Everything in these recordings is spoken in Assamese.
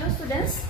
Hello students,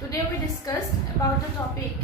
today we discussed about the topic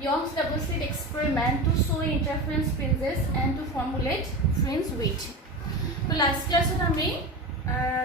Young's double slit experiment to show interference fringes and to formulate fringe weight. So last class we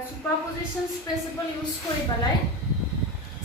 superposition principle use kori balai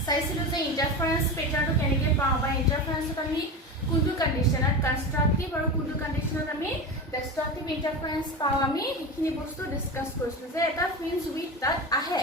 saisilu je interference pattern to keneke pao ba interference ami kuntu condition constructive aru kuntu condition ami destructive interference pao ami ekhini bostu discuss korisu je eta fringe weight that ahe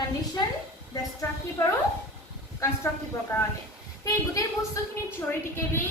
condition destructive aru constructive karone te gutei bostu khini theoretically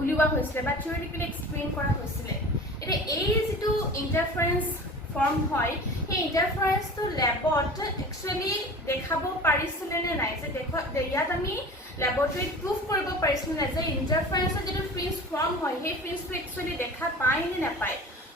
uliwa hoisile ba theoretically explain kora hoisile ete ei jitu interference form hoy he interference to labot actually dekhabo parisile ne nai je dekho yat ami laboratory proof koribo parisile na je interference jitu fringe form hoy he fringe to actually dekha pai ne na pai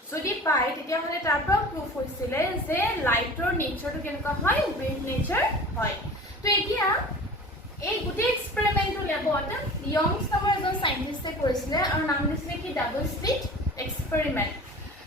যদি পাই তেতিয়া হলে তাৰপৰা প্ৰুফ হৈছিলে যে লাইটৰ নেচাৰটো কেনেকুৱা হয় ওয়েভ নেচাৰ হয় তো এতিয়া এই গুটি এক্সপেৰিমেন্টটো ল্যাবত ইয়ংস নামৰ এজন সাইন্টিস্টে কৰিছিলে আৰু নাম দিছিলে কি ডাবল স্লিট এক্সপেৰিমেন্ট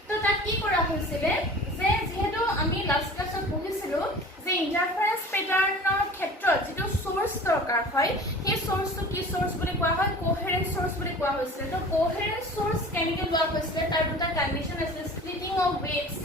তো তাত কি কৰা হৈছিলে যে যেহেতু আমি লাষ্ট ক্লাছত পঢ়িছিলো যে ইন্টাৰফাৰেন্স প্যাটাৰ্নৰ ক্ষেত্ৰত যেটো সোৰ্স দৰকাৰ হয় সেই সোৰ্সটো কি সোৰ্স বুলি কোৱা হয় কোহেৰেন্ট সোৰ্স বুলি কোৱা হৈছিলে তো কোহেৰেন্ট সোৰ্স কেনেকৈ লোৱা হৈছিলে তাৰ দুটা কন্ডিশন আছে স্প্লিটিং অফ ওয়েভস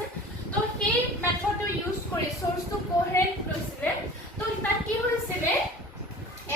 তো সেই মেথডটো ইউজ কৰি সোৰ্সটো কোহেৰেন্ট লৈছিলে তো তাত কি হৈছিলে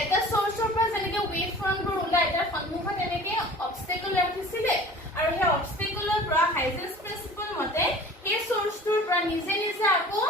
এটা সোৰ্সৰ পৰা যেনেকৈ ওয়েভ ফ্ৰণ্টবোৰ ওলাই তাৰ সন্মুখত এনেকৈ অবস্টেকল ৰাখিছিলে আৰু সেই অবস্টেকলৰ পৰা হাইজেন্স প্ৰিন্সিপল মতে সেই সোৰ্সটোৰ পৰা নিজে নিজে আকৌ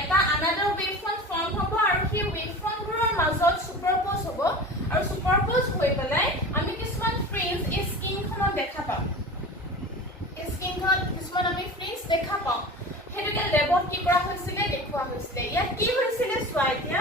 এটা আনাদাৰ ওয়েভ ফ্ৰণ্ট ফৰ্ম হ'ব আৰু সেই ওয়েভ ফ্ৰণ্টবোৰৰ মাজত সুপাৰপোজ হ'ব আৰু সুপাৰপোজ হৈ পেলাই আমি কিছুমান ফ্ৰিঞ্জ এই স্কিনখনত দেখা পাম এই স্কিনখনত কিছুমান আমি ফ্ৰিঞ্জ দেখা পাম হেতুকে ল্যাবত কি কৰা হৈছিলে দেখুৱা হৈছিলে ইয়াত কি হৈছিলে চোৱা এতিয়া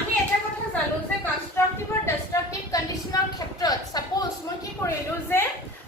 আমি এটা কথা জানো যে কনস্ট্ৰাকটিভ আৰু ডিস্ট্ৰাকটিভ কন্ডিশনৰ ক্ষেত্ৰত সাপোজ মই কি কৰিলো যে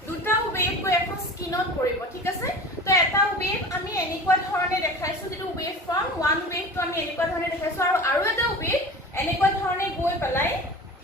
দুটা ওয়েভ গৈ এখন স্কিনত পৰিব ঠিক আছে তো এটা ওয়েভ আমি এনেকুৱা ধৰণে দেখাইছো যেটো ওয়েভ ফৰ্ম ওয়ান ওয়েভটো আমি এনেকুৱা ধৰণে দেখাইছো আৰু এটা ওয়েভ এনেকুৱা ধৰণে গৈ পেলাই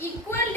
ইকুৱেল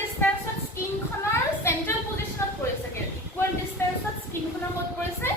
ডিসটেন্সত স্কিনখনৰ সেন্ট্ৰেল পজিশনত পৰিছে ইকুৱেল ডিসটেন্সত স্কিনখনৰ ক'ত পৰিছে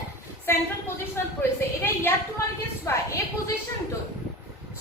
সেন্ট্ৰেল পজিশনত পৰিছে এটা ইয়াত তোমালোকে চোৱা এই পজিশনটো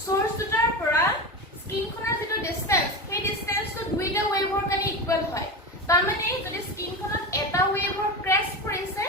সোৰ্স দুটাৰ পৰা স্কিনখনৰ যেটো ডিসটেন্স সেই ডিসটেন্সটো দুইটা ওয়েভৰ কাৰণে ইকুৱেল হয় তাৰমানে যদি স্কিনখনত এটা ওয়েভৰ ক্ৰেশ পৰিছে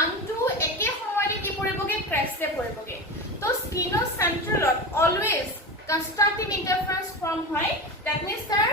আনটো একে সময়তে কি পৰিবগে ক্ৰেশে পৰিবগে তো স্কিনৰ সেন্ট্ৰেলত অলৱেজ কনস্ট্ৰাকটিভ ইন্টাৰফাৰেন্স ফৰ্ম হয় দ্যাট মিন্স তাৰ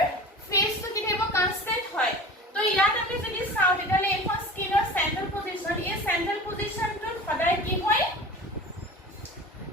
ফেজটো কি থাকিব কনস্ট্যান্ট হয় তো ইয়াত আমি যদি চাও তেতিয়ালে এখন স্কিনৰ সেন্ট্ৰেল পজিশন এই সেন্ট্ৰেল পজিশনটো সদায় কি হয়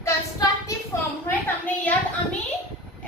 কনস্ট্ৰাকটিভ ফৰ্ম হয় তাৰমানে ইয়াত আমি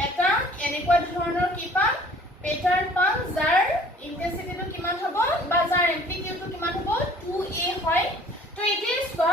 এটা এনেকুৱা ধৰণৰ কি পাম প্যাটাৰ্ন পাম যাৰ ইন্টেন্সিটিটো কিমান হ'ব বা যাৰ এম্প্লিটিউডটো কিমান হ'ব 2a হয় তো এতিয়া চোৱা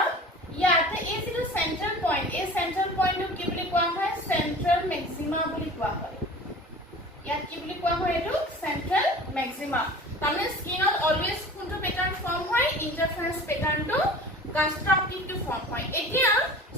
ইয়াত এই যেটো সেন্ট্ৰেল পইণ্ট এই সেন্ট্ৰেল পইণ্টটো কি বুলি কোৱা হয় সেন্ট্ৰেল ম্যাক্সিমা বুলি কোৱা হয় ইয়াত কি বুলি কোৱা হয় এটো সেন্ট্ৰেল ম্যাক্সিমা তাৰমানে স্কিনত অলৱেজ কোনটো প্যাটাৰ্ন ফৰ্ম হয় ইন্টাৰফাৰেন্স প্যাটাৰ্নটো কনস্ট্ৰাকটিভটো ফৰ্ম হয় এতিয়া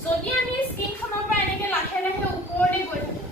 যদি আমি স্কিনখনৰ পৰা এনেকৈ লাহে লাহে ওপৰলৈ গৈ থাকো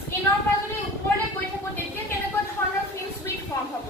স্কিনৰ পৰা যদি ওপৰলৈ গৈ থাকো তেতিয়া কেনেকুৱা ধৰণৰ ফ্ৰিঞ্জ উইথ ফৰ্ম হ'ব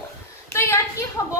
তো ইয়াত কি হ'ব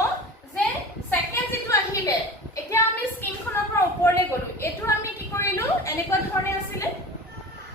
যে সেকেন্ড যেটো আহিলে এতিয়া আমি স্কিনখনৰ পৰা ওপৰলৈ গলো এটো আমি কি কৰিলো এনেকুৱা ধৰণে আছিলে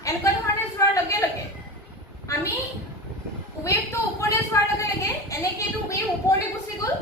এনেকুৱা ধৰণে যোৱাৰ লগে লগে আমি ওয়েভটো ওপৰলৈ যোৱাৰ লগে লগে এনেকৈ এটো ওয়েভ ওপৰলৈ গুচি গল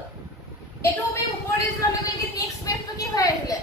এটো ওয়েভ ওপৰলৈ যোৱাৰ লগে লগে নেক্সট ওয়েভটো কি হৈ আহিলে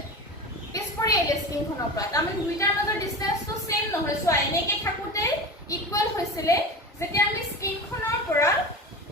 পিছপৰি আহিলে স্কিনখনৰ পৰা তাৰমানে দুইটাৰ মাজৰ ডিসটেন্সটো সেম নহয় সো এনেকৈ থাকোতে ইকুৱেল হৈছিলে যেতিয়া আমি স্কিনখনৰ পৰা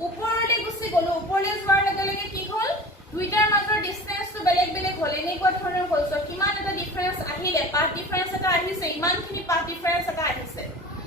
ওপৰলৈ গুচি গলো ওপৰলৈ যোৱাৰ লগে লগে কি হ'ল দুইটাৰ মাজৰ ডিসটেন্সটো বেলেগ বেলেগ হ'ল এনেকুৱা ধৰণৰ হ'ল সো কিমান এটা ডিফাৰেন্স আহিলে পাথ ডিফাৰেন্স এটা আহিছে ইমানখিনি পাথ ডিফাৰেন্স এটা আহিছে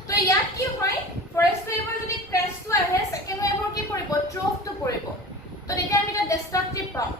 তো ইয়াত কি হয় ফাৰ্স্ট ওয়েভৰ যদি ক্ৰেশটো আহে সেকেন্ড ওয়েভৰ কি পৰিব ট্ৰফটো পৰিব তো তেতিয়া আমি এটা ডিস্ট্ৰাকটিভ পাম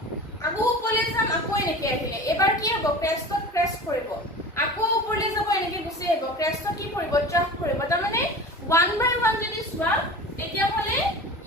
আকৌ ওপৰলৈ যাম আকৌ এনেকৈ আহিলে এবাৰ কি হ'ব ক্ৰেশটো ক্ৰেশ পৰিব আকৌ ওপৰলৈ যাব এনেকৈ গুচি আহিব ক্ৰেশটো কি পৰিব ট্ৰফ পৰিব তাৰমানে ওয়ান বাই ওয়ান যদি চোৱা তেতিয়া হলে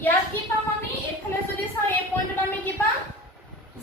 ইয়াত কি পাম আমি এফালে যদি চাও এই পইণ্টত আমি কি পাম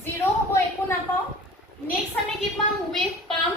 0 হ'ব একো নাপাও নেক্সট আমি কি পাম ওয়েভ পাম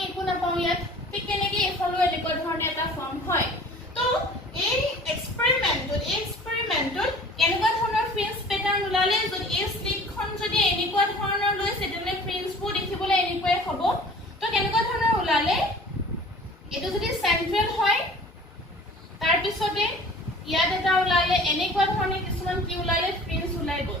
ওলালে এনেকুৱা ধৰণে কিছুমান কি ওলালে ফ্ৰিঞ্জ ওলাই গ'ল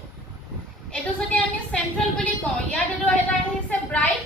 এটো যদি আমি সেন্ট্ৰাল বুলি কওঁ ইয়াত এটো এটা আহিছে ব্ৰাইট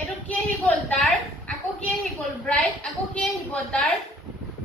এটো কি আহি গ'ল ডাৰ্ক আকৌ কি আহি গ'ল ব্ৰাইট আকৌ কি আহিব ডাৰ্ক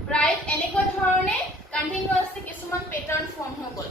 ব্ৰাইট এনেকুৱা ধৰণে কন্টিনিউয়াসলি কিছুমান প্যাটাৰ্ন ফৰ্ম হৈ গ'ল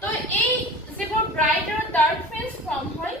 তো এই যিবোৰ ব্ৰাইট আৰু ডাৰ্ক ফ্ৰিঞ্জ ফৰ্ম হয়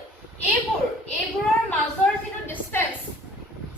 এইবোৰৰ মাজৰ যিটো ডিসটেন্স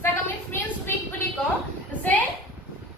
যাক আমি ফ্ৰিঞ্জ উইক বুলি কওঁ যে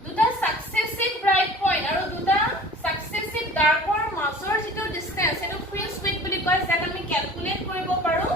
দুটা সাকসেসিভ ব্ৰাইট পইণ্ট আৰু দুটা সাকসেসিভ ডাৰ্কৰ মাজৰ যিটো ডিসটেন্স এটো ফ্ৰিঞ্জ উইক বুলি কয় যাক আমি ক্যালকুলেট কৰিব পাৰো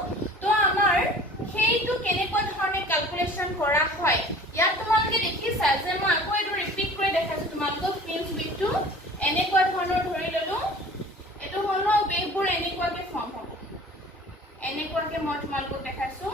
তো আমাৰ সেইটো কেনেকুৱা ধৰণে ক্যালকুলেশন কৰা হয় ইয়াত তোমালোকে দেখিছা যে মই আকৌ এটো ৰিপিট কৰি দেখাইছো তোমালোকক ফ্ৰিঞ্জ উইকটো এনেকুৱা ধৰণৰ ধৰি ললো এটো হলো বেবোৰ এনেকুৱাকে ফৰ্ম হ'ব এনেকুৱাকে মই তোমালোকক দেখাইছো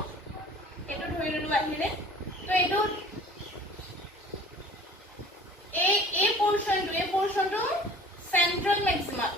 এটো ধৰি ললো আহিলে তো এটো এই পোৰশনটো সেন্ট্ৰাল ম্যাক্সিমাম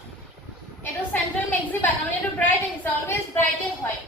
এটো সেন্ট্ৰাল ম্যাক্সিমাম মানে এটো ব্ৰাইট ইজ অলৱেজ ব্ৰাইটে হয়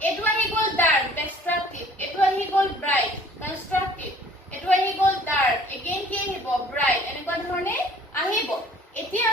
এটো আহি গ'ল ডাৰ্ক ডিস্ট্ৰাকটিভ এটো আহি গ'ল ব্ৰাইট কনস্ট্ৰাকটিভ এটো আহি গ'ল ডাৰ্ক এগেইন কি আহিব ব্ৰাইট এনেকুৱা ধৰণে আহিব এতিয়া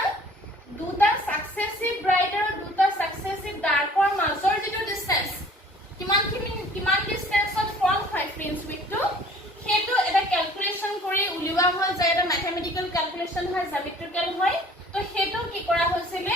দুটা সাকসেসিভ ব্ৰাইট আৰু দুটা সাকসেসিভ ডাৰ্কৰ মাজৰ যেটো ডিসটেন্স কিমান ডিসটেন্সত ফৰ্ম হয় ফ্ৰিঞ্জ উইকটো হেতু এটা ক্যালকুলেশন কৰি উলিওৱা হয় যে এটা ম্যাথমেটিক্যাল ক্যালকুলেশন হয় জ্যামিতিক্যাল হয় তো হেতু কি কৰা হৈছিলে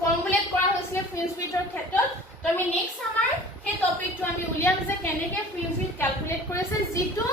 ফৰ্মুলেট কৰা হৈছিলে ফ্ৰিঞ্জ উইকৰ ক্ষেত্ৰত তো আমি নেক্সট আমাৰ সেই টপিকটো আমি উলিয়াম যে কেনেকৈ ফ্ৰিঞ্জ উইক ক্যালকুলেট কৰিছে যেটো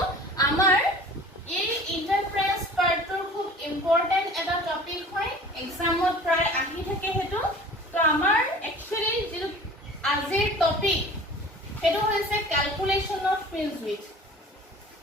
আমাৰ এই ইন্টাৰফাৰেন্স পাৰ্টৰ খুব ইম্পৰ্টেন্ট এটা টপিক হয় এক্সামত প্ৰায় আহি থাকে হেতু তো আমাৰ একচুয়ালি যেটো আজিৰ টপিক হেতু হৈছে ক্যালকুলেশন অফ ফ্ৰিঞ্জ উইক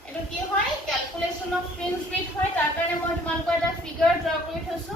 এটো কি হয় ক্যালকুলেশন অফ ফ্ৰিঞ্জ উইক হয় তাৰ কাৰণে মই তোমালোকৰ এটা ফিগাৰ ড্ৰ কৰি থৈছো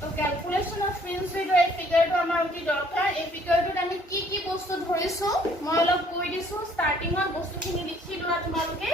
তো ক্যালকুলেশন অফ ফ্ৰিঞ্জ উইকৰ এই ফিগাৰটো আমাৰ অতি দৰকাৰ এই ফিগাৰটোত আমি কি বস্তু ধৰিছো মই অলপ কৈ দিছো ষ্টাৰ্টিংত বস্তুখিনি লিখি লোৱা তোমালোকে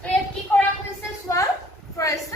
তো ইয়াত কি কৰা হৈছে চোৱা ফাৰ্ষ্ট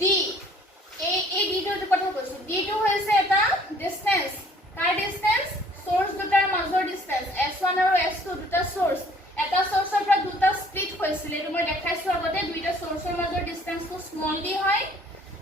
ডি এই ডিটোৰ কথা কৈছো ডিটো হৈছে এটা ডিসটেন্স কাৰ ডিসটেন্স সোৰ্স দুটাৰ মাজৰ ডিসটেন্স s1 আৰু s2 দুটা সোৰ্স এটা সোৰ্সৰ পৰা দুটা স্প্লিট হৈছিল এটো মই দেখাইছো আগতে দুইটা সোৰ্সৰ মাজৰ ডিসটেন্সটো স্মল d হয়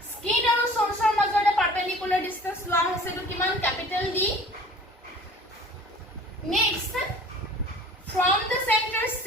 স্কিন আৰু সোৰ্সৰ মাজৰ এটা পাৰপেন্ডিকুলাৰ ডিসটেন্স লোৱা হৈছে তো কিমান capital D next from the center c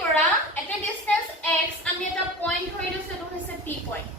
পৰা এটা ডিসটেন্স x আমি এটা পয়েন্ট হৈ লৈছো এটো হৈছে p পয়েন্ট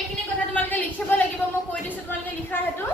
এইখিনি কথা তোমালোকে লিখিব লাগিব মই কৈ দিছো তোমালোকে লিখা হেতু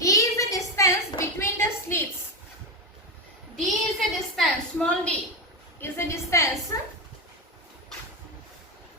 D is the distance between the slits. D is the distance, small d is the distance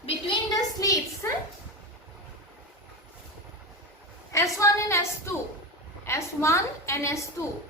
between the slits S1 and S2. S1 and S2.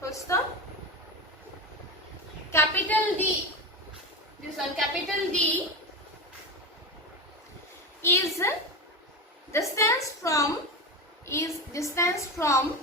Full stop. Capital D. This one, capital D is distance from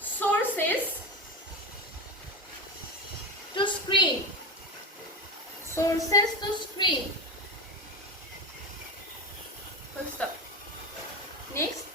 sources to screen. Sources to screen. Full stop. Next,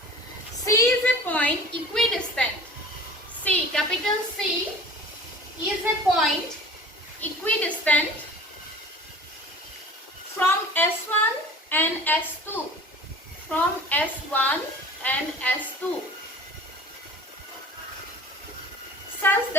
C is a point equidistant. C, capital C is a point equidistant from S1 and S2. From S1 and S2 such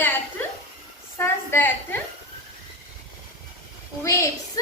that waves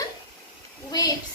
reach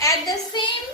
at the same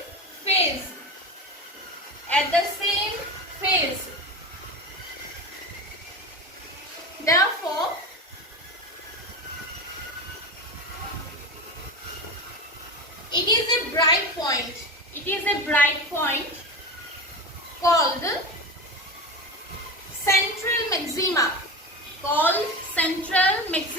phase therefore it is a bright point called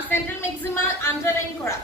central maxima underline kora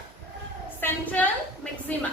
central maxima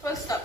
full stop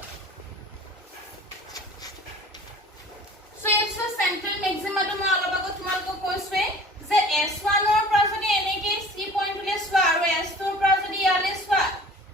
so it's a central maxima to মই অলপ আগত তোমালোকক কৈছোৱে যে S1 ৰ পৰা যদি এনেকে C পইণ্ট লৈ সোৱা আৰু S2 ৰ পৰা যদি ইয়ালে সোৱা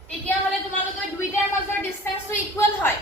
তেতিয়া হলে তোমালোকৰ দুইটাৰ মাজৰ ডিসটেন্সটো ইকুয়াল হয়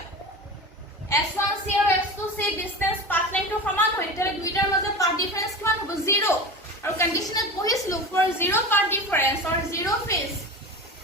S1C আৰু S2C ডিসটেন্স পাথ লাইন পইণ্টৰ সমান হয় তেতিয়াহ'লে দুইটাৰ মাজত পাথ ডিফাৰেন্স কিমান হ'ব 0 আৰু কন্ডিশনত পঢ়িছিলো for 0 path difference or 0 phase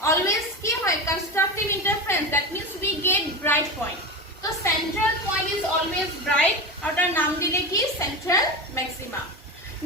always কি হয় constructive interference that means we get bright point so central point is always bright আৰু তাৰ নাম দিলে কি central maxima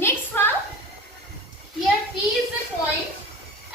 next one here P is a point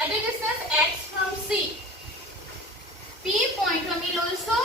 at a distance x from C P point আমি লৈছো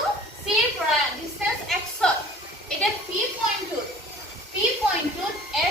C পৰা distance x এটা P point to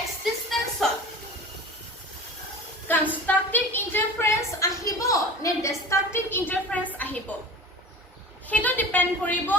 x distance constructive interference আহিব নে destructive interference আহিব হেটো ডিপেন্ড কৰিব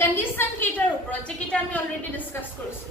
কন্ডিশন কেইটাৰ ওপৰত যে কেইটা আমি অলৰেডি ডিসকাস কৰিছো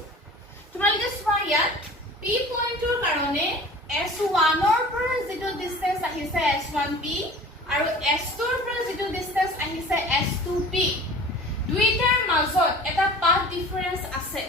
তোমালোকে চোৱা ইয়াত P পইণ্টৰ কাৰণে S1 ৰ পৰা যেটো ডিসটেন্স আহিছে S1P আৰু S2 ৰ পৰা যেটো ডিসটেন্স আহিছে S2P দুইটাৰ মাজত এটা পাথ ডিফাৰেন্স আছে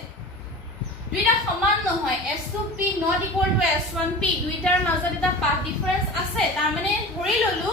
দুইটা সমান নহয় S2P not equal to S1P দুইটাৰ মাজত এটা পাথ ডিফাৰেন্স আছে তাৰ মানে ধৰি ললো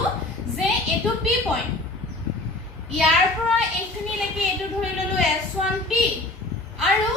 যে এটো P পইণ্ট ইয়াৰ পৰা এইখিনি লৈকে এটো ধৰি ললো S1P আৰু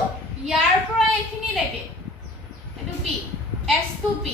ইয়াৰ পৰা এইখিনি লৈকে এটো P S2P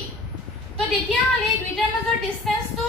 তো তেতিয়া হলে দুইটাৰ মাজৰ ডিসটেন্সটো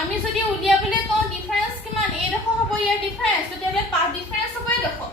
আমি যদি উলিয়াবলে কওঁ ডিফাৰেন্স কিমান এই দেখো হ'ব ইয়াৰ ডিফাৰেন্স তেতিয়াহলে পাথ ডিফাৰেন্স হ'ব এই দেখো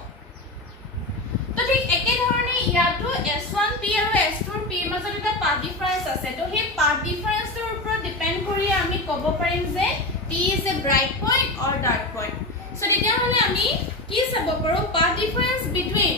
তো ঠিক একে ধৰণে ইয়াটো S1P আৰু S2P মাজত এটা পাথ ডিফাৰেন্স আছে তো সেই পাথ ডিফাৰেন্সৰ ওপৰত ডিপেন্ড কৰি আমি ক'ব পাৰিম যে P is a bright point or dark point so তেতিয়া হলে আমি কি চাব পাৰো path difference between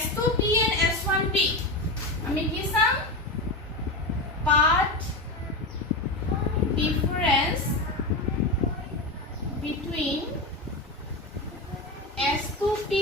S2P and S1P আমি কি চাম path difference between S2P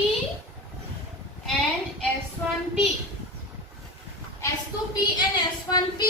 and S1P S2P and S1P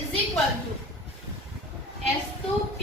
is equal to S2P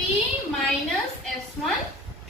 minus S1P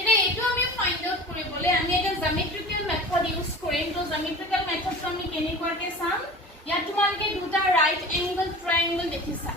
এটা এটো আমি ফাইন্ড আউট কৰিবলে আমি এটা জ্যামিতিক্যাল মেথড ইউজ কৰিম তো জ্যামিতিক্যাল মেথডটো আমি কেনেকুৱাকে চাম ইয়াত তোমালোকে দুটা ৰাইট এংগল ট্ৰায়াঙ্গল দেখিছা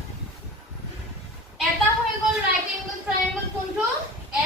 এটা হৈ গল ৰাইট এংগল ট্ৰায়াঙ্গল কোনটো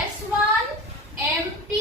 S1MP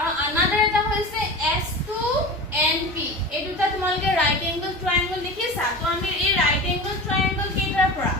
আৰু আনাদাৰ এটা হৈছে S2NP এই দুটা তোমালোকে ৰাইট এংগল ট্ৰায়াঙ্গল দেখিছা তো আমি এই ৰাইট এংগল ট্ৰায়াঙ্গল কেইটাৰ পৰা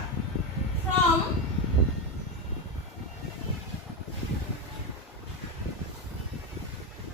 from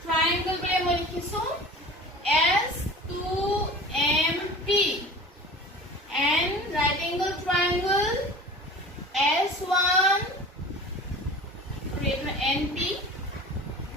triangle বলে মই লিখিছো S2MP and right angle triangle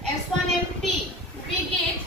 S1NP we get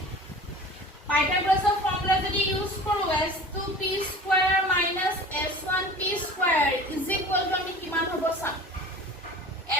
Pythagoras formula যদি ইউজ কৰো S2P square minus S1P square is equal to আমি কিমান হ'ব চাম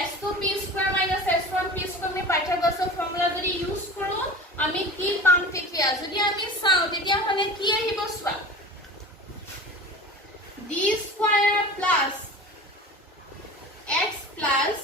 S2P square minus S1P square আমি Pythagoras formula যদি ইউজ কৰো আমি কি পাম তেতিয়া যদি আমি চাও তেতিয়া হলে কি আহিব চোৱা D square plus x plus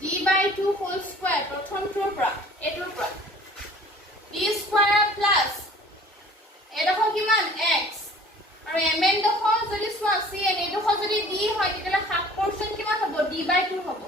d by 2 whole square প্ৰথমটোৰ পৰা এটোৰ পৰা d square plus এডোখৰ কিমান x আৰু mn ডোখৰ যদি চোৱা c n এডোখৰ যদি d হয় তেতিয়া হাফ পোৰশন কিমান হ'ব d by 2 হ'ব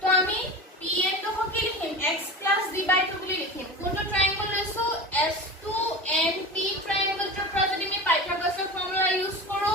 তো আমি p n ডোখৰ কি লিখিম x plus d by 2 বুলি লিখিম কোনটো ট্ৰায়াঙ্গল লৈছো S2NP ট্ৰায়াঙ্গল টোৰ পৰা যদি আমি পাইথাগোৰাছৰ ফৰ্মুলা ইউজ কৰো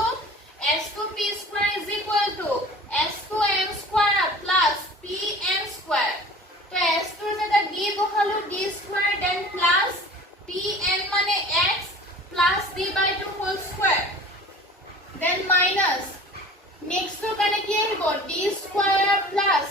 S2P square is equal to S2n square plus pn square তো S2 যেটা d বহালো d square then plus pn মানে x plus d by 2 whole square then minus next to কানে কি আহিব d square plus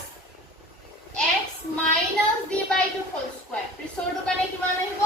x minus d by 2 whole square ৰিসোৰ্টো কানে কিমান আহিব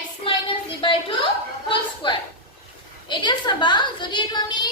x minus d by 2 whole square এটা সবা যদি এটো আমি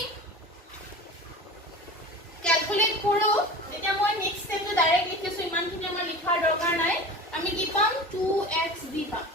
ক্যালকুলেট কৰো এটা মই নেক্সট স্টেপটো ডাইৰেক্ট লিখিছো ইমানখিনি আমাৰ লিখাৰ দৰকাৰ নাই আমি কি পাম 2xd পাম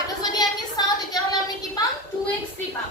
এটা যদি আমি চাও তেতিয়া হলে আমি কি পাম 2xd পাম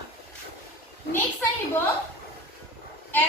নেক্সট আহিব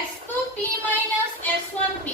S2P minus S1P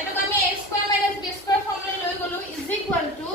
এটা আমি a square minus b square formula লৈ গলো is equal to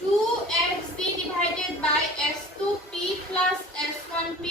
2xd divided by S2P plus S1P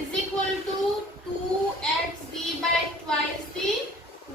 is equal to 2xd by twice d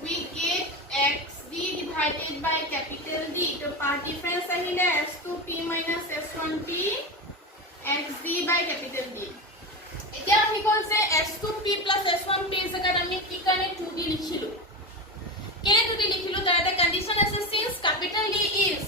we get xd divided divided by capital D. तो part difference আহিলে S2P minus S1P XD by capital D. এতিয়া আমি কল যে S2P plus S1P জায়গাত আমি কি কাৰণে 2D লিখিলো কেনে 2D লিখিলো তাৰ এটা কন্ডিশন আছে since capital D is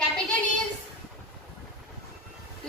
capital D is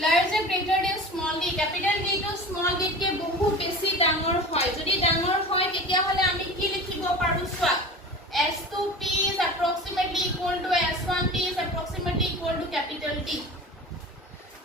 larger greater than small d capital D to small d के বহু বেছি ডাঙৰ হয় যদি ডাঙৰ হয় তেতিয়া হলে আমি কি লিখিব পাৰো সোৱা S2P is approximately equal to S1P is approximately equal to capital D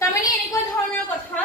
তামানে এনেকুৱা ধৰণৰ কথা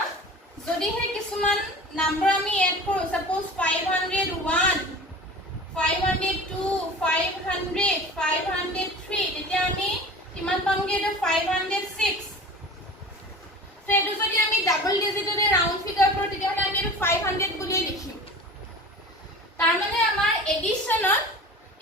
যদি হে কিছুমান নাম্বাৰ আমি এড কৰো suppose 501 502 500 503 তেতিয়া আমি কিমান পামগে এটা 506 তো এটো যদি আমি ডাবল ডিজিটে রাউন্ড ফিগার কৰো তেতিয়া হলে আমি 500 বুলি লিখিম তাৰ মানে আমাৰ এডিশনত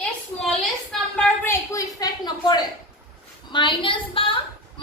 এ স্মলেস্ট নাম্বাৰ ৰে একো ইফেক্ট নকৰে মাইনাস বা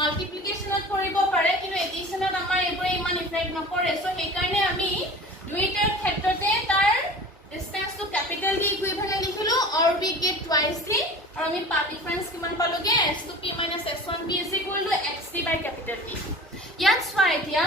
মাল্টিপ্লিকেশনত কৰিব পাৰে কিন্তু এডিশনত আমাৰ এবোৰে ইমান ইফেক্ট নকৰে সো সেই কাৰণে আমি দুইটাৰ ক্ষেত্ৰতে তাৰ distance to capital D equivalent লিখিলো or we get twice d আৰু আমি পার্ট ডিফারেন্স কিমান পালোগে S2P S1P is equal to XD by capital D ইয়াত সোৱা এতিয়া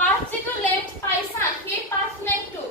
পার্ট যেটো লেন্থ পাইছা সেই পার্ট লেন্থটো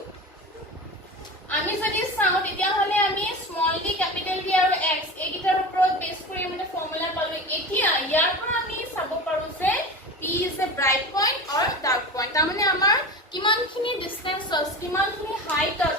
আমি যদি চাও তেতিয়া হলে আমি স্মল d ক্যাপিটাল D আৰু x এইগিটাৰ ওপৰত বেস কৰি আমি ফৰ্মুলা পালো এতিয়া ইয়াৰ পৰা আমি চাব পাৰো যে p is a bright point or dark point তাৰ মানে আমাৰ কিমানখিনি ডিসটেন্সস কিমানখিনি হাইটত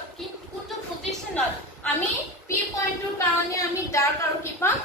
কোনটো পজিশনত আমি p পইণ্টৰ কাৰণে আমি ডাৰ্ক আৰু কি পাম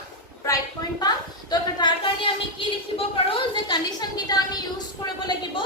ব্ৰাইট পইণ্ট পাম তো তাৰ কাৰণে আমি কি লিখিব পাৰো যে কন্ডিশন কিটা আমি ইউজ কৰিব লাগিব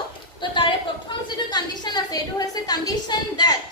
তো তাৰে প্ৰথম যেটো কন্ডিশন আছে এটো হৈছে কন্ডিশন দ্যাট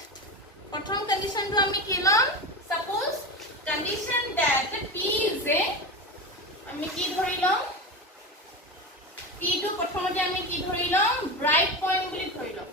প্ৰথম কন্ডিশনটো আমি কি লম suppose condition that p is a আমি কি ধৰি লম p টু প্ৰথমতে আমি কি ধৰি লম ব্ৰাইট পইণ্ট বুলি ধৰি লম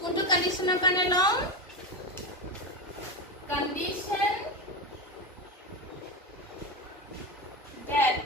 কোনটো কন্ডিশনৰ কাৰণে লম condition that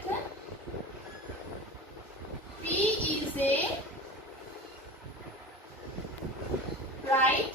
p is a bright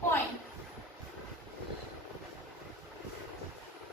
point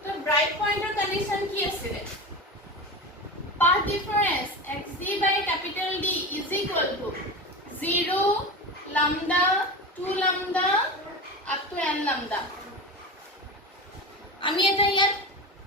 the bright pointer condition ki asile path difference xd by capital D is equal to 0 lambda 2 lambda up to n lambda আমি এটা ইয়াত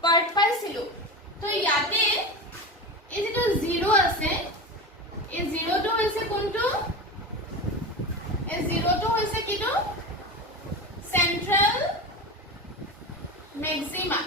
পার্ট পাইছিলো তো ইয়াতে এই যেটো 0 আছে এই 0 টো হৈছে কোনটো এই 0 টো হৈছে কিটো সেন্ট্রাল ম্যাক্সিমা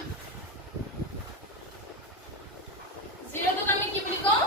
0 টো আমি কি বুলি কও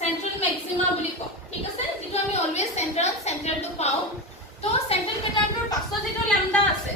সেন্ট্রাল ম্যাক্সিমা বুলি কও ঠিক আছে যেটো আমি অলওয়েজ সেন্ট্রাল টু পাও তো সেন্ট্রাল প্যাটাৰ্নৰ পাছত যেটো ল্যামডা আছে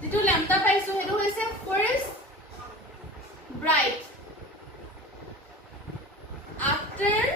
যেটো ল্যামডা পাইছো হেটো হৈছে ফাৰ্স্ট ব্ৰাইট আফটাৰ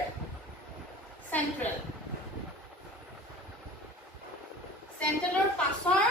সেন্ট্ৰালৰ পাছৰ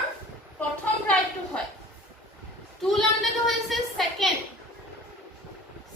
প্ৰথম ব্ৰাইটটো হয় 2 ল্যামডাটো হৈছে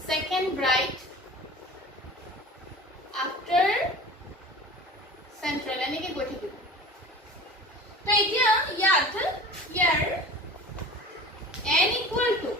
সেকেন্ড ব্ৰাইট after central यानी कि गो ठीक तो এতিয়া ইয়াত ইয়াৰ n equal to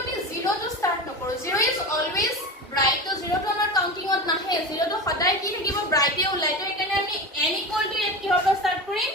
আমি 0 to start নকৰো 0 is always bright তো 0 to আমাৰ কাউন্টিংত নাহে 0 to সদায় কি থাকিব ব্ৰাইটে ওলাই তো একাৰণে আমি n equal to ইয়াত কিহৰ পৰা start কৰিম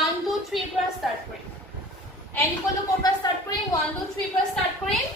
1 2 3 পৰা start কৰিম n equal to পৰা start কৰিম 1 2 3 পৰা start কৰিম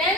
then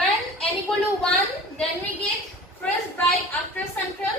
when n equal to 1 then we get first bright after central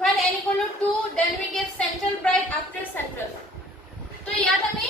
when n equal to 2 then we get central bright after central तो ইয়াত আমি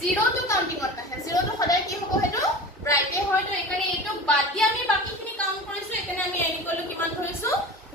0 to counting होता है 0 to সদায় কি হ'ব হেতু ব্রাইটে হয় তো এখানে এটো বাদ দি আমি বাকিখিনি কাউন্ট কৰিছো এখানে আমি n equal to কিমান ধৰিছো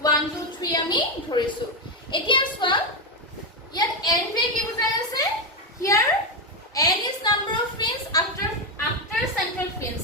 1 2 3 আমি ধৰিছো এতিয়া সোৱা ইয়াত n বে কি বুজাই আছে here n is number of fins after central fins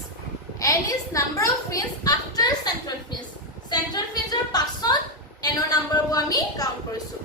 n is number of fins after central fins or পাছত n or number বো আমি কাউন্ট কৰিছো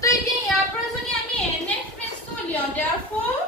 তো এতিয়া ইয়াৰ পৰা যদি আমি nth fins তো Leo therefore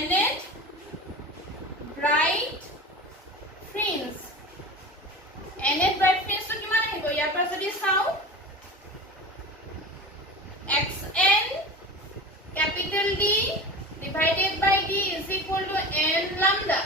nth bright fins n at bright fringe তো কিমান আহিব ইয়াৰ পৰা যদি চাও xn capital D divided by D is equal to n lambda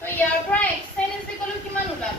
তো ইয়াৰ পৰা xn is equal to কিমান ওলাব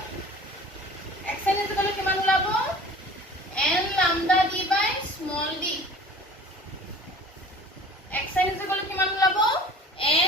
xn is equal to কিমান ওলাব n lambda D by small d xn is equal to কিমান ওলাব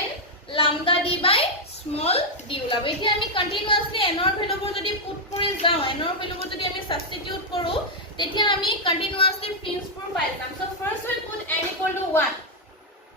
n lambda d by small d ওলাব এতিয়া আমি কন্টিনিউয়াসলি n ৰ ভ্যালুবোৰ যদি পুট কৰি যাও n ৰ ভ্যালুবোৰ যদি আমি সাবস্টিটিউট কৰো তেতিয়া আমি কন্টিনিউয়াসলি ফ্ৰিন্জবোৰ পাই যাম so first we put n equal to 1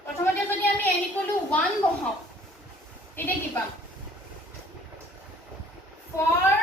প্ৰথমতে যদি আমি n equal to 1 বহাও এটা কি পাম for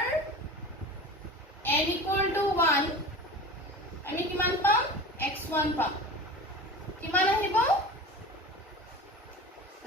n equal to 1 আমি কিমান পাম x1 পাম কিমান আহিব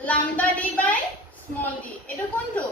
lambda d by small d etu kontu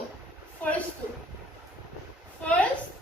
first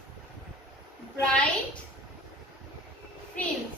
bright fringe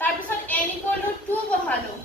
tar pisot n equal to 2 bohalo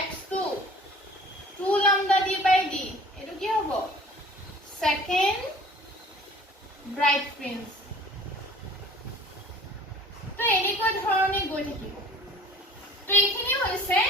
x2 2 lambda d by d etu ki hobo second bright fringe to eniko dhorone goi thakibo to ekhini hoise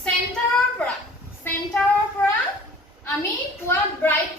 center পৰা আমি পোৱা ব্ৰাইট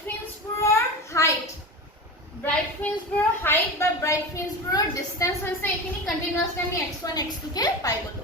ফ্ৰিঞ্জবোৰৰ হাইট বা ব্ৰাইট ফ্ৰিঞ্জবোৰৰ ডিসটেন্স হৈছে এখিনি কন্টিনিউয়াসলি আমি x1 x2 কে পাই গলো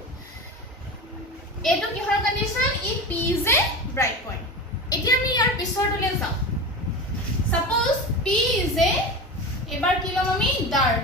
এটো কিহৰ কন্ডিশন ই p is a bright point এতিয়া আমি ইয়াৰ পিছৰলৈ যাও সাপোজ p ইজ এ এবাৰ কি লম আমি ডাৰ্ক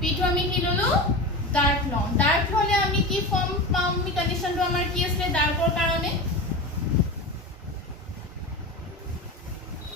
p টো আমি কি ললো ডাৰ্ক হলে আমি কি ফৰ্ম পাম মি কন্ডিশনটো আমাৰ কি আছে ডাৰ্কৰ কাৰণে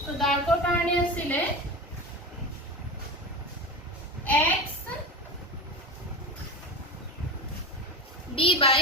তো ডাৰ্কৰ কাৰণে আছিল x d by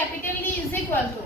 capital D is equal to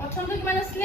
প্ৰথমটো কিমান আছিল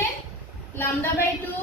lambda by 2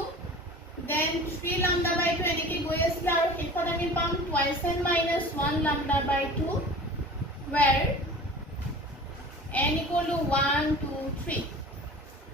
then 3 lambda by 2 এনেকে গৈ আছিল আৰু শেষত আমি পাম twice n minus 1 lambda by 2 where n equal to 1 2 3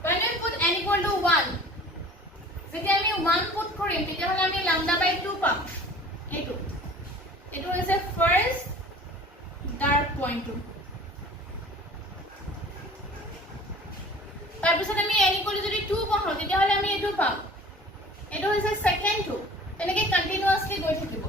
when we put n equal to 1 যেতিয়া আমি 1 পুট কৰিম তেতিয়া হলে আমি lambda by 2 পাম এটো হৈছে first dark point তাৰ পিছত আমি n equal to যদি 2 পাওঁ তেতিয়া হলে আমি এটো পাম এটো হৈছে সেকেন্ড টু তেনেকে কন্টিনিউয়াসলি গৈ থাকিব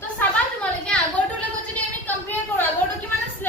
তো সাবা তোমালকে আগৰটো লগত যদি আমি কম্পেয়াৰ কৰো আগৰটো কিমান আছিল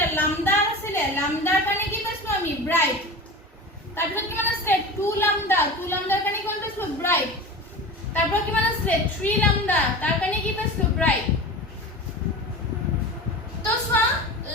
lambda কাৰণে কি পাইছো আমি ব্ৰাইট তাৰপিছত কিমান আছিল 2 lambda কাৰণে কোন পাইছো ব্ৰাইট তাৰপৰ কিমান আছিল 3 lambda তাৰ কাৰণে কি পাইছো ব্ৰাইট তো সোৱা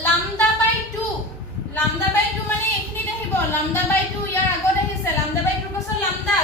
lambda by 2 মানে এখিনি দেখিব lambda by 2 ইয়াৰ আগত আহিছে lambda by 2 পাছত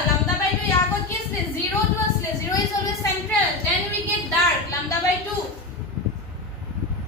lambda by 2 ইয়াৰ আগত কি আছিল 0 to আছিল 0 is always central then we get dark lambda by 2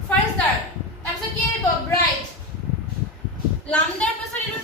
first dark তাৰপিছত কি আহিব bright lambda পাছত ইটো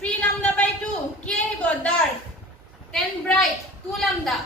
3 lambda by 2 কি আহিব dark then bright 2 lambda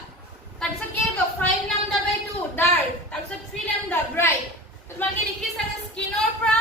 তাৰপিছত কি আহিব 5 lambda by 2 dark তাৰপিছত 3 lambda bright তোমালোকে দেখিছা যে স্কিনৰ পৰা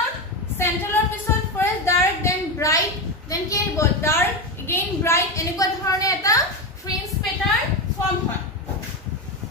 সেন্ট্ৰেলৰ পিছত first dark then bright then কি আহিব dark again bright এনেকুৱা ধৰণে এটা ফ্ৰিঞ্জ প্যাটাৰ্ন ফৰ্ম হয়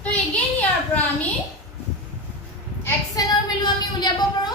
তো again ইয়াৰ পৰা আমি xn ৰ ভ্যালু আমি উলিয়াব পাৰো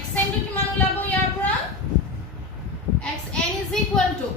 xn টো কিমান উলাব ইয়াৰ পৰা xn is equal to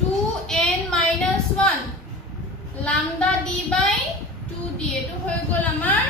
2n minus 1 lambda d by 2d এটো হৈ গল আমাৰ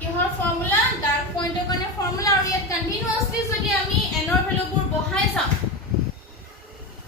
কিহৰ ফৰ্মুলা ডাৰ্ক পইণ্টৰ কাৰণে ফৰ্মুলা আৰু ইয়াত কন্টিনিউয়াসলি যদি আমি n ৰ ভ্যালুবোৰ বহাই যাম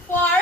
for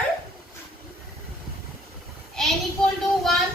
n equal to 1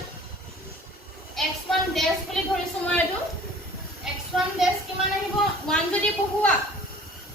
x1 dash বুলি ধৰিছো মই এটো x1 dash কিমান আহিব 1 যদি বহুৱা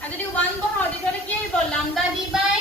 আৰু যদি 1 বহাও তেতিয়া কি আহিব lambda d by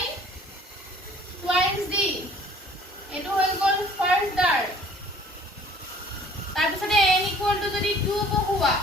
twice d এটো হৈ গল first dark তাৰ পিছতে n equal to যদি 2 বহুৱা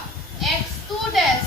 x2 dash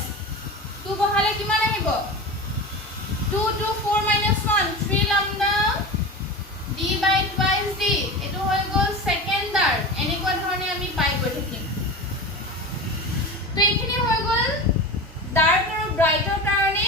2 বহালে কিমান আহিব 2 to 4 minus 1 3 lambda d by twice d এটো হৈ গল সেকেন্ড dark এনেকুৱা ধৰণে আমি পাই গৈ থাকিম তো এইখিনি হৈ গল ডাৰ্ক আৰু ব্ৰাইটৰ কাৰণে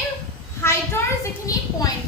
হাইটৰ যিখিনি পইণ্ট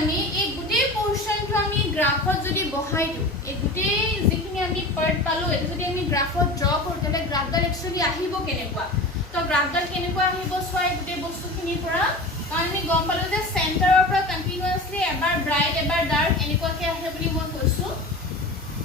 আমি এই গুটেই পোৰশনটো আমি গ্ৰাফত যদি বহাই দিও এই গুটেই যিখিনি আমি পাৰ্ট পালো এটো যদি আমি গ্ৰাফত ড্ৰ কৰো তেলে গ্ৰাফডাল একচুয়ালি আহিব কেনেকুৱা তো গ্ৰাফডাল কেনেকুৱা আহিব সোৱাই গুটেই বস্তুখিনিৰ পৰা কাৰণ আমি গম পালো যে সেন্টাৰৰ পৰা কন্টিনিউয়াসলি এবাৰ ব্ৰাইট এবাৰ ডাৰ্ক এনেকুৱাকে আহে বুলি মই কৈছো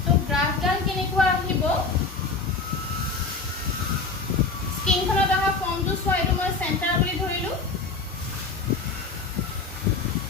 তো গ্ৰাফডাল কেনেকুৱা আহিব স্ক্ৰীনখনত অহা ফৰ্মটো সোৱাই এটো মই সেন্টাৰ বুলি ধৰিলো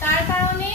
তাৰ কাৰণে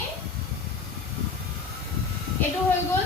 এটো হৈ গল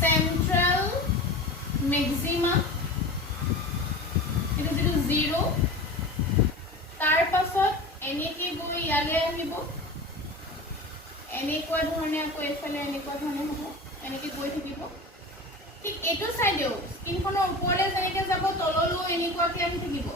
সেন্ট্ৰাল ম্যাক্সিমা এটো যেটো 0 তাৰ পাছত এনেকি গৈ ইয়ালে আহিব এনেকুৱা ধৰণে আকৌ এফালে এনেকুৱা ধৰণে হ'ব এনেকি গৈ থাকিব ঠিক এটো সাইডেও স্ক্ৰীনখনৰ ওপৰলে যেনেকে যাব তললৈ এনেকুৱাকে আহি থাকিব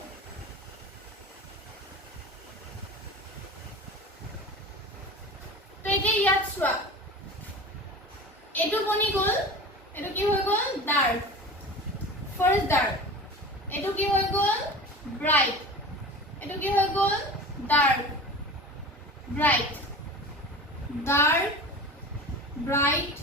তো এতিয়া ইয়াত চোৱা এটো বনি গল এটো কি হৈ গল ডার্ক ফার্স্ট ডার্ক এটো কি হৈ গল ব্রাইট এটো কি হৈ গল dark bright dark bright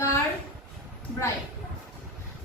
dark bright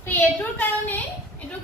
তো এটোৰ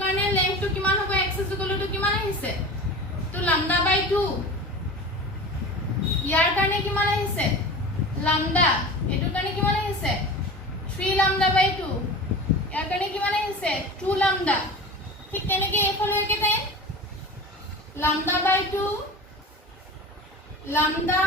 কাৰণে লেন্থটো কিমান হ'ব এক্সেস গলটো কিমান আহিছে তো লম্বা বাই 2 ইয়াৰ কাৰণে কিমান আহিছে লম্বা এটোৰ কাৰণে কিমান আহিছে 3 lambda by 2 ইয়াৰ কাৰণে কিমান আহিছে 2 lambda ঠিক তেনেকৈ এফালৈকে তাই lambda by 2 lambda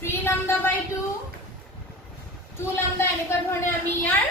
3 lambda by 2 2 lambda এনেকুৱা ধৰণে আমি ইয়াৰ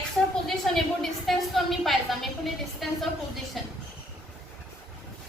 x ৰ পজিশন এবোৰ ডিসটেন্স তো আমি পাই যাম এফালে distance of position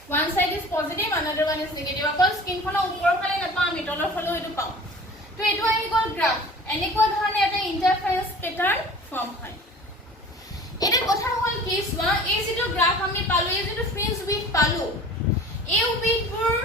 one side is positive another one is negative অকল স্ক্ৰীনখনৰ ওপৰৰ ফালে নাপাওঁ আমি তলৰ ফালেও এটো পাওঁ তো এটো আহি গল গ্ৰাফ এনেকুৱা ধৰণে এটা ইন্টাৰফাৰেন্স প্যাটাৰ্ন ফৰ্ম হয় এটা কথা হল কি সোৱা এই যেটো গ্ৰাফ আমি পালো এই যেটো ফ্ৰিঞ্জ উইথ পালো এই উইথবোৰ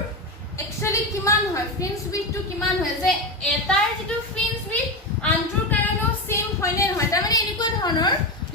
একচুয়ালি কিমান হয় ফ্ৰিঞ্জ উইথটো কিমান হয় যে এটাৰ যেটো ফ্ৰিঞ্জ উইথ আনটোৰ কাৰণেও সেম হয় নে নহয় তাৰ মানে এনেকুৱা ধৰণৰ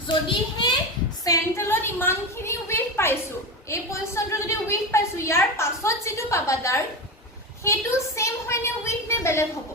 যদি হে সেন্ট্ৰেলত ইমানখিনি উইথ পাইছো এই পজিশনটো যদি উইথ পাইছো ইয়াৰ পাছত যেটো পাবা ডাৰ্ক হেতু সেম হয় নে উইথ নে বেলেগ হ'ব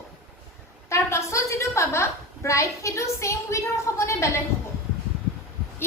তাৰ পাছত যেটো পাবা ব্ৰাইট হেতু সেম উইথৰ হ'বনে বেলেগ হ'ব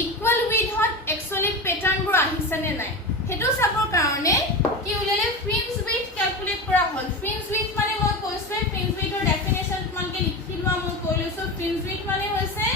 ইকুয়াল উইথত একচুয়ালি প্যাটাৰ্নবোৰ আহিছে নে নাই হেতু চাবৰ কাৰণে কি উলিয়ালে ফ্ৰিঞ্জ উইথ ক্যালকুলেট কৰা হ'ল ফ্ৰিঞ্জ উইথ মানে মই কৈছো ফ্ৰিঞ্জ উইথৰ ডেফিনেশন তোমালকে লিখি লোৱা মই কৈ লৈছো ফ্রিঞ্জ উইথ মানে হৈছে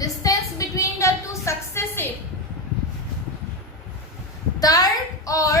distance between the two successive dark or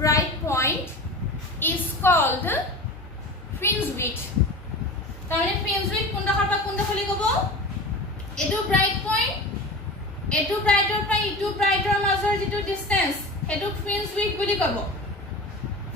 bright point is called fringe width তাহলে fringe width কোনডখৰ পৰা কোনডখৰলৈ গব এটো bright point এটো ব্ৰাইটৰ পৰা ইটো ব্ৰাইটৰ মাজৰ যেটো ডিসটেন্স হেতু fringe width বুলি কব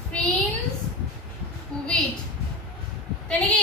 fringe width তেনেকে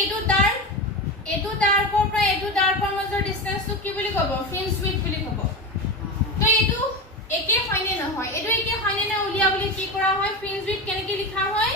এটো ডাৰ্কৰ পৰা এটো ডাৰ্কৰ মাজৰ ডিসটেন্সটো কি বুলি কব fringe width বুলি কব তো এটো একে হয়নে নহয় এটো একে হয়নে না উলিয়া বুলি কি কৰা হয় fringe width কেনেকৈ লিখা হয়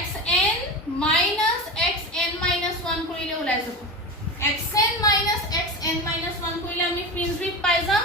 xn xn 1 কৰিলে ওলাই যাব xn xn 1 কৰিলে আমি fringe width পাই যাম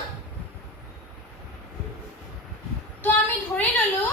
তো আমি ধৰি ললো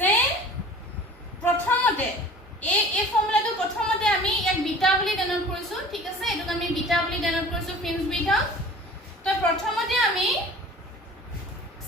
যে প্ৰথমতে এই ফৰ্মুলাটো প্ৰথমতে আমি এক বিটা বুলি ডেনোট কৰিছো ঠিক আছে এটোক আমি বিটা বুলি ডেনোট কৰিছো fringe width তো প্ৰথমতে আমি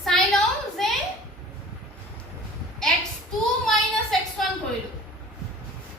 চাই লওঁ যে x2 x1 কৰিলো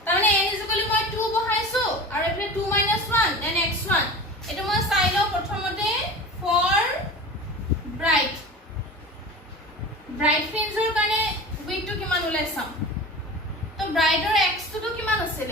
তাৰমানে n মই 2 বহাইছো আৰু এফালে 2 1 then x1 এটো মই চাই লওঁ প্ৰথমতে for bright fringeৰ কাৰণে widthটো কিমান ওলাই চাম তো ব্ৰাইটৰ x2 টো কিমান আছিল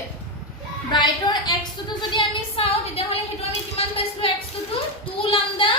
ব্ৰাইটৰ x2 টো যদি আমি চাও তেতিয়া হলে হেতু আমি কিমান পাইছিলো x2 টো 2 lambda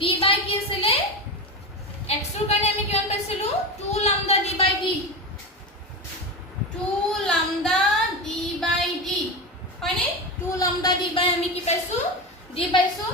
d by কি আছিল x2 ৰ কাৰণে আমি কিমান পাইছিলো 2 lambda d by d 2 lambda d by d হয়নি 2 lambda d by আমি কি পাইছো d পাইছো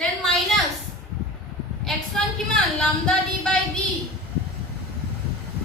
then minus x1 কিমান lambda d by d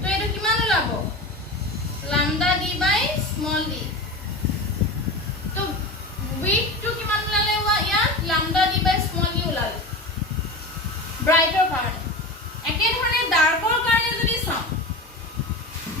তো এটো কিমান ওলাব lambda d by small d তো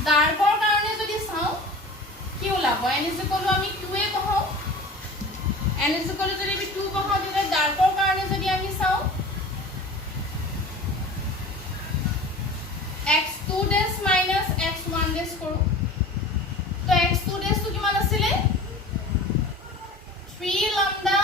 ডাৰ্কৰ কাৰণে যদি চাওঁ কি ওলাব n = আমি 2 এ কহওঁ n = যদি আমি 2 কহওঁ তেতিয়া ডাৰ্কৰ কাৰণে যদি আমি চাওঁ x2 dash minus x1 dash কৰো তো x2 dash তো কিমান আছিল 3 lambda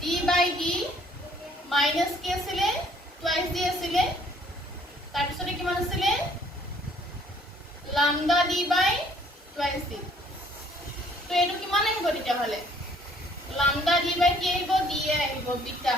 d by d minus কি আছিল twice d আছিল তাৰ পিছতে কিমান আছিল lambda d by twice d তো এটো কিমান আহিব তেতিয়া হলে lambda d by কি আহিব d আহিব বিটা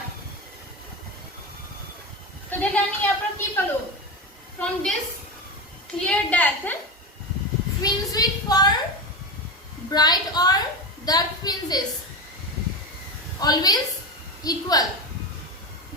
तो then আমি ইয়াৰ পৰা কি পালো from this clear that fringe width for bright or dark fringes always equal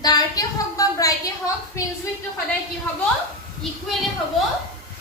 dark এ হোক বা bright এ হোক fringe width তো সদায় কি হ'ব equal এ হ'ব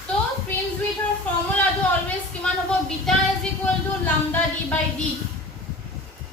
তো fringe width or formula তো always কিমান হ'ব beta = lambda d by d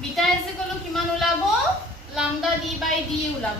beta = কিমান ওলাব lambda d by d ওলাব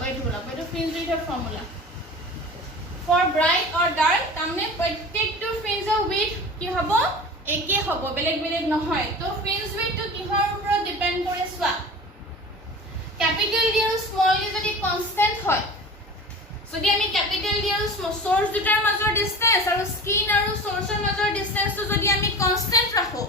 এটো fringe width or formula for bright or dark তামনে প্ৰত্যেকটো fringe width কি হ'ব একে হ'ব বেলেগ বেলেগ নহয় তো fringe width তো কিহৰ ওপৰত ডিপেন্ড কৰে সোৱা ক্যাপিটাল D আৰু স্মল d যদি কনস্ট্যান্ট হয় যদি আমি ক্যাপিটাল D আৰু সোৰ্স দুটাৰ মাজৰ ডিসটেন্স আৰু স্কিন আৰু সোৰ্সৰ মাজৰ ডিসটেন্সটো যদি আমি কনস্ট্যান্ট ৰাখো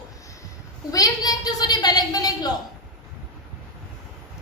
ওয়েভলেংথটো যদি বেলেগ বেলেগ লওঁ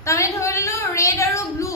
তামনে ধৰিলো ৰেড আৰু ব্লু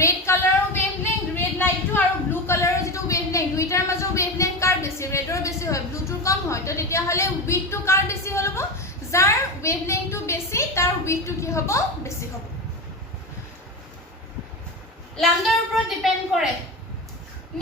ৰেড কালাৰৰ ওয়েভলেংথ ৰেড লাইটটো আৰু ব্লু কালাৰৰ যেটো ওয়েভলেংথ দুইটাৰ মাজৰ ওয়েভলেংথ কাৰ বেছি ৰেডৰ বেছি হয় ব্লুটোৰ কম হয় তো তেতিয়া হলে উইডটো কাৰ বেছি হ'ব যাৰ ওয়েভলেংথটো বেছি তাৰ উইডটো কি হ'ব বেছি হ'ব lambda ওপৰত ডিপেন্ড কৰে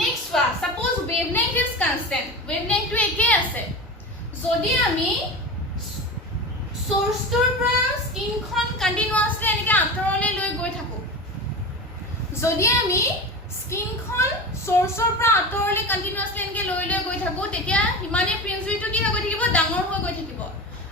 নেক্সট ওয়া সাপোজ ওয়েভলেংথ ইজ কনস্ট্যান্ট ওয়েভলেংথটো একে আছে যদি আমি সোৰ্সটোৰ পৰা স্কিনখন কন্টিনিউয়াসলি এনেকে আঁতৰলৈ লৈ গৈ থাকো যদি আমি স্কিনখন সোৰ্সৰ পৰা আঁতৰলৈ কন্টিনিউয়াসলি এনেকে লৈ গৈ থাকো তেতিয়া হিমানে ফ্ৰিঞ্জ উইথটো কি হৈ থাকিব ডাঙৰ হৈ গৈ থাকিব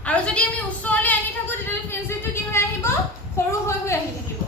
আৰু যদি আমি ওচৰলৈ আনি থাকো তেতিয়া ফ্ৰিঞ্জ উইথটো কি হৈ আহিব সৰু হৈ আহি থাকিব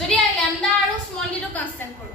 যদি lambda আৰু স্মল d টো কনস্ট্যান্ট কৰো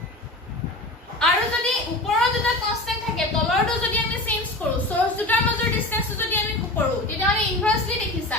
আৰু যদি ওপৰৰ দুটা কনস্ট্যান্ট থাকে তলৰটো যদি আমি চেঞ্জ কৰো সোৰ্স দুটাৰ মাজৰ ডিসটেন্সটো যদি আমি কৰো তেতিয়া হলে ইনভাৰ্সলি দেখিছা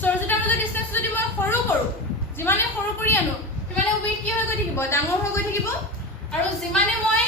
সোৰ্স দুটাৰ মাজৰ ডিসটেন্স যদি মই সৰু কৰো যিমানে সৰু কৰি আনো সিমানে উইথ কি হৈ গৈ থাকিব ডাঙৰ হৈ গৈ থাকিব আৰু যিমানে মই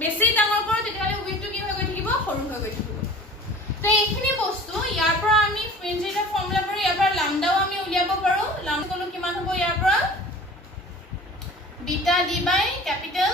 বেছি ডাঙৰ কৰো তেতিয়া হলে উইথটো কি হৈ গৈ থাকিব সৰু হৈ গৈ থাকিব তো এইখিনি বস্তু ইয়াৰ পৰা আমি ফ্ৰিঞ্জ উইথৰ ফৰ্মুলা পৰা ইয়াৰ পৰা lambdaও আমি উলিয়াব পাৰো lambda কিমান হ'ব ইয়াৰ পৰা beta d by capital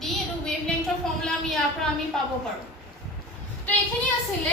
D এটো ওয়েভলেংথৰ ফৰ্মুলা আমি ইয়াৰ পৰা আমি পাব পাৰো তো এইখিনি আছিল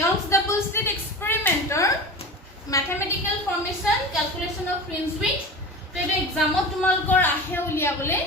Young's double slit এক্সপেৰিমেন্টৰ mathematical formation calculation of fringe with তো এটা এক্সামত তোমালকৰ আহে উলিয়াবলে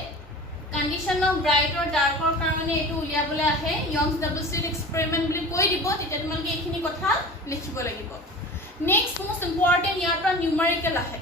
কন্ডিশন অফ ব্ৰাইট আৰু ডাৰ্কৰ কাৰণে এটো উলিয়াবলে আহে Young's double slit এক্সপেৰিমেন্ট বুলি কৈ দিব তেতিয়া তোমালকে এইখিনি কথা লিখিব লাগিব নেক্সট মোস্ট ইম্পৰ্টেন্ট ইয়াৰ পৰা নিউমেৰিকেল আহে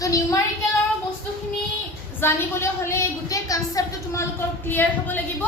তো নিউমেৰিকেলৰ বস্তুখিনি জানিবলৈ হলে গুটে কনসেপ্টটো তোমালকৰ ক্লিয়াৰ হ'ব লাগিব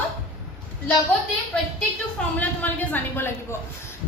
লগতে প্ৰত্যেকটো ফৰ্মুলা তোমালকে জানিব লাগিব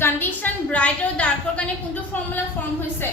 কন্ডিশন ব্ৰাইট আৰু ডাৰ্কৰ কাৰণে কোনটো ফৰ্মুলা ফৰ্ম হৈছে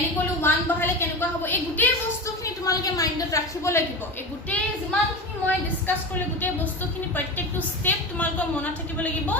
n = 1 বহালে কেনেকুৱা হ'ব এই গুটে বস্তুখিনি তোমালকে মাইন্ডত ৰাখিব লাগিব এই গুটে যিমানখিনি মই ডিসকাস কৰিলে গুটে বস্তুখিনি প্ৰত্যেকটো স্টেপ তোমালকৰ মনত থাকিব লাগিব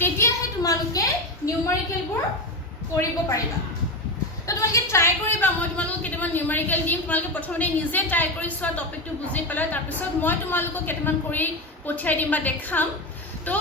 তেতিয়াহে তোমালকে নিউমেৰিকেলবোৰ কৰিব পাৰিবা তো তোমালকে ট্ৰাই কৰিবা মই তোমালক কেটেমান নিউমেৰিকেল দিম তোমালকে প্ৰথমতে নিজে ট্ৰাই কৰি সোৱা টপিকটো বুজি পেলাই তাৰ পিছত মই তোমালক কেটেমান কৰি পঠিয়াই দিম বা দেখাম তো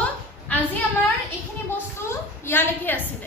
আজি আমাৰ এইখিনি বস্তু ইয়ালৈকে আছিল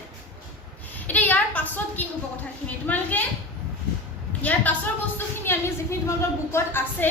এটা ইয়াৰ পাছত কি হ'ব কথাখিনি তোমালকে ইয়াৰ পাছৰ বস্তুখিনি আমি যিখিনি তোমালকৰ বুকত আছে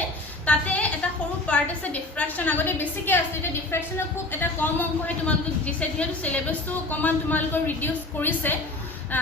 তাতে এটা সৰু পাৰ্ট আছে ডিফ্ৰেকশন আগতে বেছিকে আছে এটা ডিফ্ৰেকশনৰ খুব এটা কম অংশহে তোমালক দিছে যেহেতু সিলেবাসটো কমান তোমালকৰ ৰিডিউস কৰিছে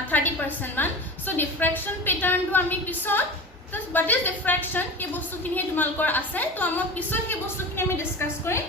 30% মান সো ডিফ্ৰেকশন প্যাটাৰ্নটো আমি পিছত তো what is diffraction এই বস্তুখিনি তোমালকৰ আছে তো আমাৰ পিছত এই বস্তুখিনি আমি ডিসকাস কৰিম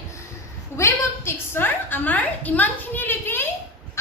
ওয়েভ অপটিক্সৰ আমাৰ ইমানখিনি লৈকে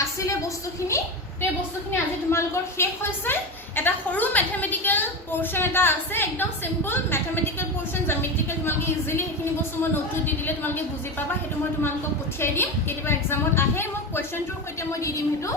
আছিল বস্তুখিনি এই বস্তুখিনি আজি তোমালকৰ শেষ হৈছে এটা সৰু ম্যাথমেটিক্যাল পোৰশন এটা আছে একদম সিম্পল ম্যাথমেটিক্যাল পোৰশন জ্যামিতিক্যাল তোমালকে ইজিলি এখিনি বস্তু মই নোট দি দিলে তোমালকে বুজি পাবা হেতু মই তোমালকক পঠিয়াই দিম কেতিয়াবা এক্সামত আহে মই কোৱেশ্চনটোৰ সৈতে মই দি দিম হেতু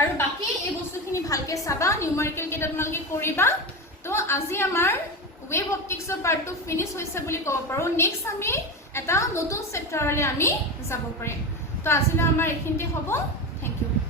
আৰু বাকি এই বস্তুখিনি ভালকে চাবা নিউমেৰিকেল কেটা তোমালকে কৰিবা তো আজি আমাৰ ৱেভ অপটিক্সৰ পাৰ্টটো ফিনিছ হৈছে বুলি ক'ব পাৰোঁ নেক্সট আমি এটা নতুন চেপ্টাৰলৈ আমি যাব পাৰিম তো আজিলৈ আমাৰ এইখিনিতে হ'ব থেংক ইউ